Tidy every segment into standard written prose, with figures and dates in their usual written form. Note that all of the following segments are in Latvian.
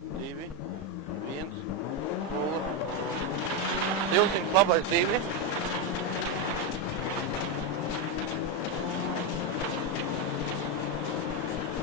2, 1, 0. 200 labais 2.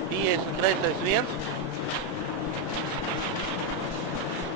Piesas kreisais 1.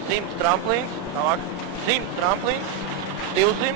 100 tramplīns. Tālāk. 100 tramplīns. 200.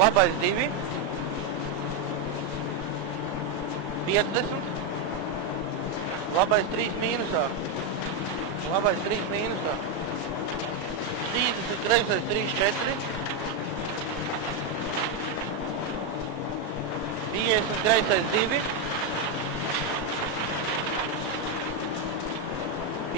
Labais 2. 50. Labais 3 mīnusā. Labais 3 mīnusā. 30 kreisais 3, 4. 50 kreisais 2.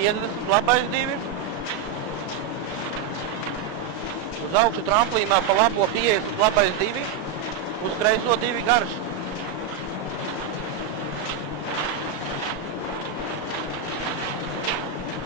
50 labais 2. Uz augšu tramplīnā pa labo 50 labais 2. Uz kreiso 2 garš.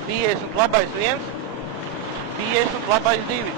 50 labais 1, 50 labais 2.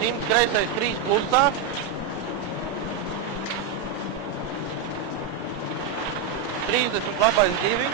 100 kreisais 3 plusā. 30 labais 2.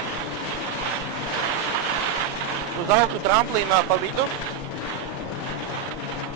Uz augšu tramplīnā pa vidu.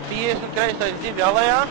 50 kreisais 2 alejā.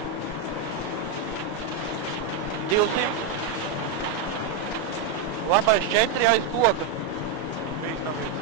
200. Labais 4 aiz koka. Bīstam viens.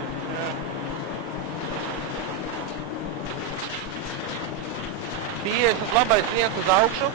50 labais 1 uz augšu.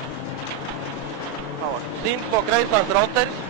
100 no kreisās roteris.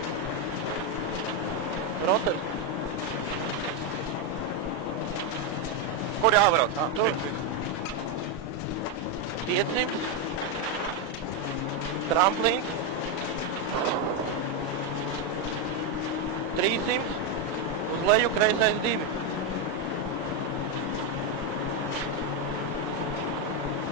Roteris. Kur jābrauc? Tur. 500. Tramplīns. 300. Uz leju kreisais 2.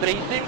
300.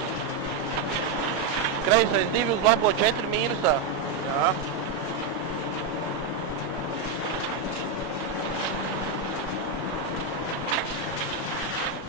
Kreisais 2 uz labo 4 mīnusā. Jā.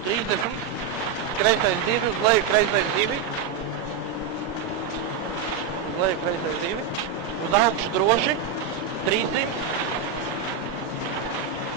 30. Kreisais 2 uz leju kreisais 2. Uz leju kreisais 2. Uz augšu droši. 300.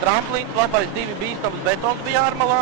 Tramplīns, labais 2 bīstams betons bija ārmalā.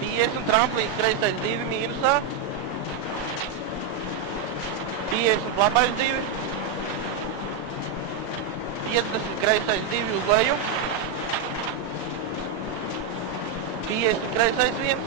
50 tramplīns, kreisais 2 mīnusā. 50 labais 2. 50 kreisais 2 uz leju. 50 kreisais 1.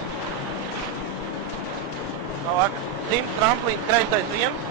Tālāk. 100 tramplīns, kreisais 1.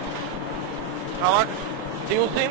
Tālāk. 200.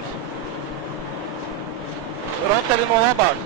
Roteri no labās.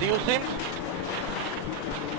200.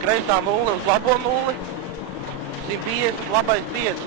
Kreisā 0 uz labo 0. 150, labais 5.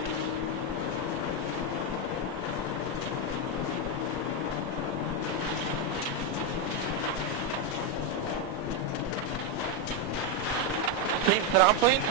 100 tramplīns.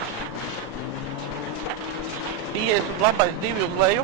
50 labais 2 uz leju.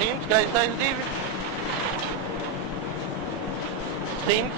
100 kreisais 2. 100.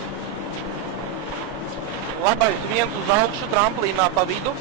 Labais 1 uz augšu tramplīnā pa vidu.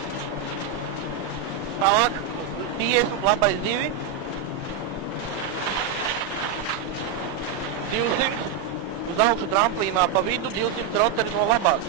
Tālāk 50 labais 2. 200. Uz augšu tramplīnā pa vidu 200 roteri no labās.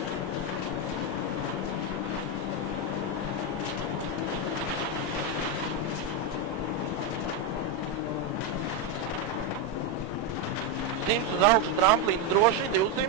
100 uz augšu tramplīns droši, 200.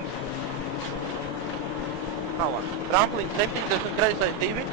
Tālāk. Tramplīns 70 kreisais 2.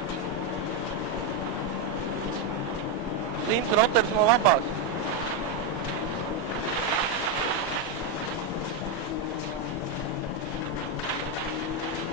100 roters no labās.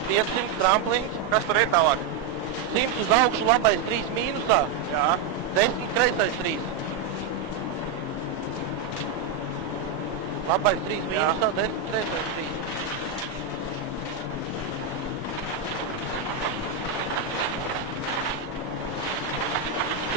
500 tramplīns. Kas tur ir tālāk? 100 uz augšu labais 3 mīnusā. Jā. 10 kreisais 3. Labais 3 mīnusā, 10 kreisais 3.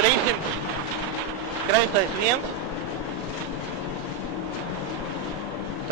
300. Kreisais 1.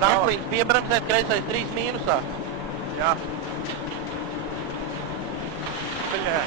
Tramplīns piebremzēt, kreisais 3 mīnusā. Jā. Bļē.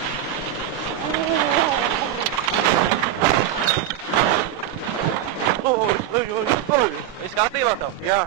Viss kārtībā tev? Jā.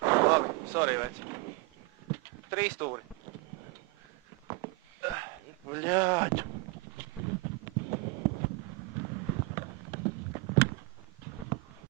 Labi, sorry, veci. 3 stūri. Bļāķ.